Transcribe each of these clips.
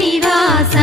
నివాస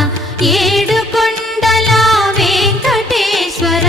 ఏడుకొండల వెంకటేశ్వర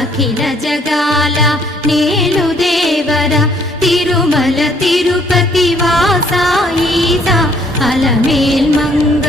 అఖిల జగాల నేలు దేవర తిరుమల తిరుపతి వాస ఈస అలమేల్ మంగ